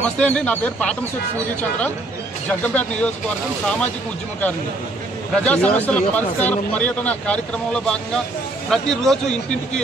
నమస్తే అండి, నా పేరు పాటంశెట్టి సూర్యచంద్ర, జగ్గంపేట నియోజకవర్గం సామాజిక ఉద్యమకారిని. ప్రజా సమస్యల పరిష్కార పర్యటన కార్యక్రమంలో భాగంగా ప్రతిరోజు ఇంటింటికి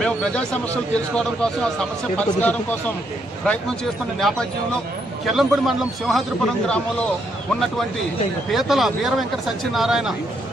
మేము ప్రజా సమస్యలు తెలుసుకోవడం కోసం, ఆ సమస్య పరిష్కారం కోసం ప్రయత్నం చేస్తున్న నేపథ్యంలో కిర్లంపూడి మండలం సింహాద్రిపురం గ్రామంలో ఉన్నటువంటి పీతల వీర వెంకట సత్యనారాయణ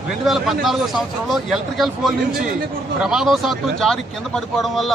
2014 సంవత్సరంలో ఎలక్ట్రికల్ పోల్ నుంచి ప్రమాదవశాత్తు జారి కింద పడిపోవడం వల్ల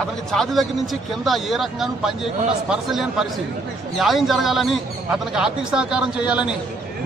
అతనికి ఛాతీ దగ్గర నుంచి కింద ఏ రకంగానూ పనిచేయకుండా స్పర్శ లేని పరిస్థితి. న్యాయం జరగాలని, అతనికి ఆర్థిక సహకారం చేయాలని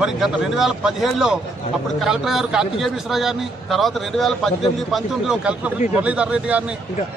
మరి గత 2017లో అప్పుడు కలెక్టర్ గారు కార్తికేయశ్వరరావు గారిని, తర్వాత 2018-19లో కలెక్టర్ మురళీధర్ రెడ్డి గారిని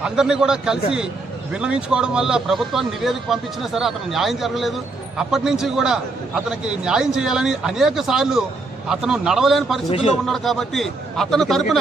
అందరినీ కూడా కలిసి విన్నవించుకోవడం వల్ల ప్రభుత్వాన్ని నివేదిక పంపించినా సరే అతను న్యాయం జరగలేదు. అప్పటి నుంచి కూడా అతనికి న్యాయం చేయాలని అనేక సార్లు అతను నడవలేని పరిస్థితుల్లో ఉన్నాడు. కాబట్టి అతని తరపున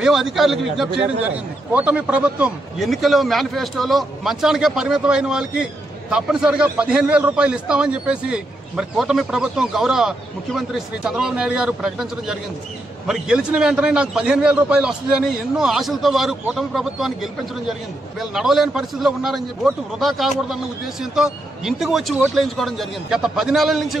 మేము అధికారులకు విజ్ఞప్తి చేయడం జరిగింది. కూటమి ప్రభుత్వం ఎన్నికల మేనిఫెస్టోలో మంచానికే పరిమితమైన వాళ్ళకి తప్పనిసరిగా 15,000 రూపాయలు ఇస్తామని చెప్పేసి మరి కూటమి ప్రభుత్వం గౌరవ ముఖ్యమంత్రి శ్రీ చంద్రబాబు నాయుడు గారు ప్రకటించడం జరిగింది. మరి గెలిచిన వెంటనే నాకు 15,000 రూపాయలు వస్తుందని ఎన్నో ఆశలతో వారు కూటమి ప్రభుత్వాన్ని గెలిపించడం జరిగింది. వీళ్ళు నడవలేని పరిస్థితిలో ఉన్నారని చెప్పి ఓటు వృధా కాకూడదన్న ఉద్దేశంతో ఇంటికి వచ్చి ఓట్లు వేయించుకోవడం జరిగింది. గత 10 నెలల నుంచి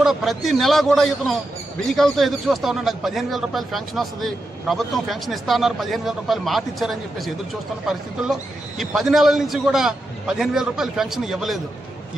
కూడా ప్రతి నెల కూడా ఇతను వెహికల్తో ఎదురు చూస్తా ఉన్నాడు. నాకు 15,000 రూపాయలు పెన్షన్ వస్తుంది, ప్రభుత్వం పెన్షన్ ఇస్తా అన్నారు, 15,000 రూపాయలు మాట ఇచ్చారని చెప్పేసి ఎదురు చూస్తున్న పరిస్థితుల్లో ఈ 10 నెలల నుంచి కూడా 15,000 రూపాయలు పెన్షన్ ఇవ్వలేదు.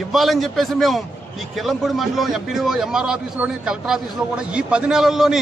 ఇవ్వాలని చెప్పేసి మేము ఈ కిర్లంపూడి మండలం ఎంపీడీఓ ఎంఆర్ఓ ఆఫీసులోని కలెక్టర్ ఆఫీసులో కూడా ఈ 10 నెలల్లోని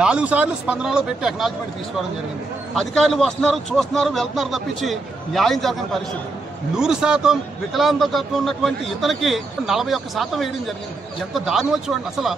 4 సార్లు స్పందనలో పెట్టి అక్నాలజ్మెంట్ తీసుకోవడం జరిగింది. అధికారులు వస్తున్నారు, చూస్తున్నారు, వెళ్తున్నారు తప్పించి న్యాయం జరగని పరిస్థితి. 100% వికలాంగత్వం ఉన్నటువంటి ఇతనికి 41% వేయడం జరిగింది. ఎంత దారుణం చూడండి. అసలు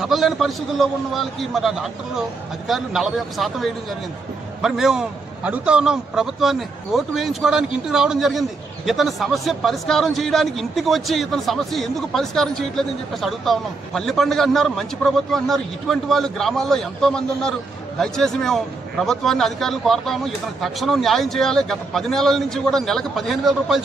కదలలేని పరిస్థితుల్లో ఉన్న వాళ్ళకి మరి ఆ డాక్టర్లు అధికారులు 41% వేయడం జరిగింది. మరి మేము అడుగుతా ఉన్నాం ప్రభుత్వాన్ని, ఓటు వేయించుకోవడానికి ఇంటికి రావడం జరిగింది, ఇతని సమస్య పరిష్కారం చేయడానికి ఇంటికి వచ్చి ఇతని సమస్య ఎందుకు పరిష్కారం చేయట్లేదని చెప్పేసి అడుగుతా ఉన్నాం. పల్లి పండుగ అంటున్నారు, మంచి ప్రభుత్వం అంటున్నారు, ఇటువంటి వాళ్ళు గ్రామాల్లో ఎంతో మంది ఉన్నారు. దయచేసి మేము ప్రభుత్వాన్ని అధికారులు కోరుతాము, ఇతను తక్షణం న్యాయం చేయాలి. గత 10 నెలల నుంచి కూడా నెలకు 15,000 రూపాయలు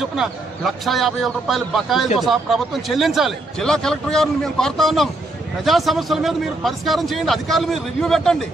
చొప్పున 1,50,000 రూపాయలు బకాయిలతో సహా ప్రభుత్వం చెల్లించాలి. జిల్లా కలెక్టర్ గారిని మేము కోరుతా ఉన్నాం, ప్రజా సమస్యల మీద మీరు పరిష్కారం చేయండి, అధికారులు మీరు రివ్యూ పెట్టండి.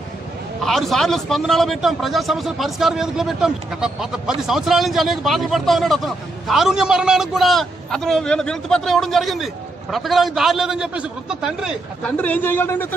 6 సార్లు స్పందనలో పెట్టాం, ప్రజా సమస్యల పరిష్కార వేదికలో పెట్టాం. గత 10 సంవత్సరాల నుంచి అనేక బాధలు పడతా ఉన్నాడు. అతను కారుణ్య మరణానికి కూడా అతను వినతి పత్రం ఇవ్వడం జరిగింది. బ్రతకడానికి దారి లేదని చెప్పేసి వృద్ధ తండ్రి ఏం చేయగలడండి?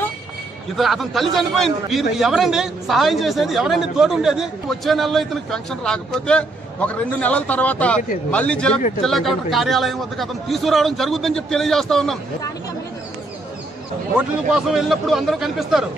అతని తల్లి చనిపోయింది. వీరికి ఎవరండి సహాయం చేసేది, ఎవరండి తోడు ఉండేది? వచ్చే నెలలో ఇతనికి పెన్షన్ రాకపోతే ఒక 2 నెలల తర్వాత మళ్ళీ జిల్లా కలెక్టర్ కార్యాలయం వద్దకు అతను తీసుకురావడం జరుగుతుందని చెప్పి తెలియజేస్తా ఉన్నాం. ఓట్ల కోసం వెళ్ళినప్పుడు అందరూ కనిపిస్తారు,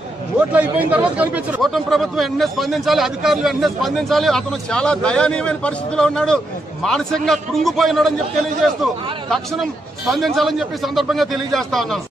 ఓట్లు అయిపోయిన తర్వాత కనిపించారు. కూటమి ప్రభుత్వం వెంటనే స్పందించాలి, అధికారులు వెంటనే స్పందించాలి. అతను చాలా దయనీయమైన పరిస్థితిలో ఉన్నాడు, మానసికంగా కృంగిపోయినాడని చెప్పి తెలియజేస్తూ తక్షణం స్పందించాలని చెప్పి సందర్భంగా తెలియజేస్తా ఉన్నాను.